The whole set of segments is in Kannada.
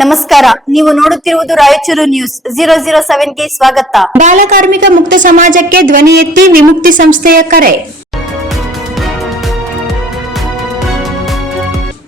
ನಮಸ್ಕಾರ, ನೀವು ನೋಡುತ್ತಿರುವುದು ರಾಯಚೂರು ನ್ಯೂಸ್ 007ಗೆ ಸ್ವಾಗತ. ಬಾಲಕಾರ್ಮಿಕ ಮುಕ್ತ ಸಮಾಜಕ್ಕೆ ಧ್ವನಿ ಎತ್ತಿ ವಿಮುಕ್ತಿ ಸಂಸ್ಥೆಯ ಕರೆ.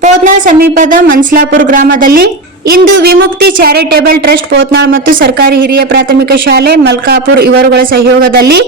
ಪೋತ್ನಾಳ್ ಸಮೀಪದ ಮನ್ಸ್ಲಾಪುರ ಗ್ರಾಮದಲ್ಲಿ ಇಂದು ವಿಮುಕ್ತಿ ಚಾರಿಟೇಬಲ್ ಟ್ರಸ್ಟ್ ಪೋತ್ನಾಳ್ ಮತ್ತು ಸರ್ಕಾರಿ ಹಿರಿಯ ಪ್ರಾಥಮಿಕ ಶಾಲೆ ಮಲ್ಕಾಪುರ್ ಇವರುಗಳ ಸಹಯೋಗದಲ್ಲಿ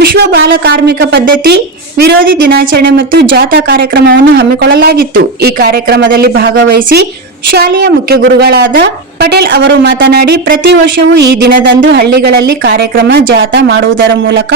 ವಿಶ್ವ ಬಾಲ ಕಾರ್ಮಿಕ ಪದ್ಧತಿ ವಿರೋಧಿ ದಿನಾಚರಣೆ ಮತ್ತು ಜಾಥಾ ಕಾರ್ಯಕ್ರಮವನ್ನು ಹಮ್ಮಿಕೊಳ್ಳಲಾಗಿತ್ತು. ಈ ಕಾರ್ಯಕ್ರಮದಲ್ಲಿ ಭಾಗವಹಿಸಿ ಶಾಲೆಯ ಮುಖ್ಯ ಗುರುಗಳಾದ ಪಟೇಲ್ ಅವರು ಮಾತನಾಡಿ, ಪ್ರತಿ ವರ್ಷವೂ ಈ ದಿನದಂದು ಹಳ್ಳಿಗಳಲ್ಲಿ ಕಾರ್ಯಕ್ರಮ ಜಾಥಾ ಮಾಡುವುದರ ಮೂಲಕ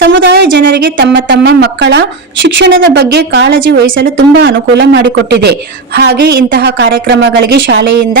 ಸಮುದಾಯ ಜನರಿಗೆ ತಮ್ಮ ಮಕ್ಕಳ ಶಿಕ್ಷಣದ ಬಗ್ಗೆ ಕಾಳಜಿ ವಹಿಸಲು ತುಂಬಾ ಅನುಕೂಲ ಮಾಡಿಕೊಟ್ಟಿದೆ. ಹಾಗೆ ಇಂತಹ ಕಾರ್ಯಕ್ರಮಗಳಿಗೆ ಶಾಲೆಯಿಂದ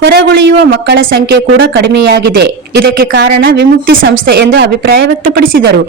ಹೊರಗುಳಿಯುವ ಮಕ್ಕಳ ಸಂಖ್ಯೆ ಕೂಡ ಕಡಿಮೆಯಾಗಿದೆ. ಇದಕ್ಕೆ ಕಾರಣ ವಿಮುಕ್ತಿ ಸಂಸ್ಥೆ ಎಂದು ಅಭಿಪ್ರಾಯ ವ್ಯಕ್ತಪಡಿಸಿದರು.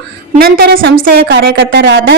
ನಂತರ ಸಂಸ್ಥೆಯ ಕಾರ್ಯಕರ್ತರಾದ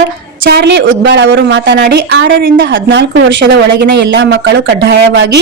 ಚಾರ್ಲಿ ಉದ್ಬಾಳ್ ಅವರು ಮಾತನಾಡಿ, 6 ರಿಂದ 14 ವರ್ಷದ ಒಳಗಿನ ಎಲ್ಲಾ ಮಕ್ಕಳು ಕಡ್ಡಾಯವಾಗಿ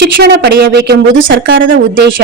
ಶಿಕ್ಷಣ ಪಡೆಯಬೇಕೆಂಬುದು ಸರ್ಕಾರದ ಉದ್ದೇಶ.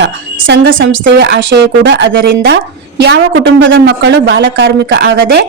ಸಂಘ ಸಂಸ್ಥೆಯ ಆಶಯ ಕೂಡ ಅದರಿಂದ ಯಾವ ಕುಟುಂಬದ ಮಕ್ಕಳು ಬಾಲಕಾರ್ಮಿಕ ಆಗದೆ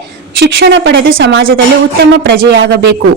ಶಿಕ್ಷಣ ಪಡೆದು ಸಮಾಜದಲ್ಲಿ ಉತ್ತಮ ಪ್ರಜೆಯಾಗಬೇಕು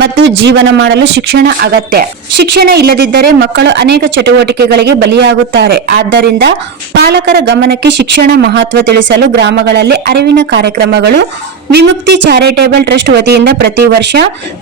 ಮತ್ತು ಜೀವನ ಮಾಡಲು ಶಿಕ್ಷಣ ಅಗತ್ಯ. ಶಿಕ್ಷಣ ಇಲ್ಲದಿದ್ದರೆ ಮಕ್ಕಳು ಅನೇಕ ಚಟುವಟಿಕೆಗಳಿಗೆ ಬಲಿಯಾಗುತ್ತಾರೆ. ಆದ್ದರಿಂದ ಪಾಲಕರ ಗಮನಕ್ಕೆ ಶಿಕ್ಷಣ ಮಹತ್ವ ತಿಳಿಸಲು ಗ್ರಾಮಗಳಲ್ಲಿ ಅರಿವಿನ ಕಾರ್ಯಕ್ರಮಗಳು ವಿಮುಕ್ತಿ ಚಾರಿಟೇಬಲ್ ಟ್ರಸ್ಟ್ ವತಿಯಿಂದ ಪ್ರತಿ ವರ್ಷ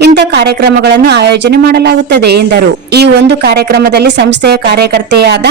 ಇಂಥ ಕಾರ್ಯಕ್ರಮಗಳನ್ನು ಆಯೋಜನೆ ಮಾಡಲಾಗುತ್ತದೆ ಎಂದರು. ಈ ಒಂದು ಕಾರ್ಯಕ್ರಮದಲ್ಲಿ ಸಂಸ್ಥೆಯ ಕಾರ್ಯಕರ್ತೆಯಾದ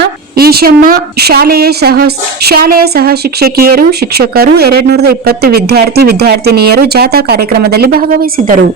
ಈಶಮ್ಮ, ಶಾಲೆಯ ಸಹ ಶಿಕ್ಷಕಿಯರು, ಶಿಕ್ಷಕರು, 220 ವಿದ್ಯಾರ್ಥಿನಿಯರು ಜಾಥಾ ಕಾರ್ಯಕ್ರಮದಲ್ಲಿ ಭಾಗವಹಿಸಿದ್ದರು.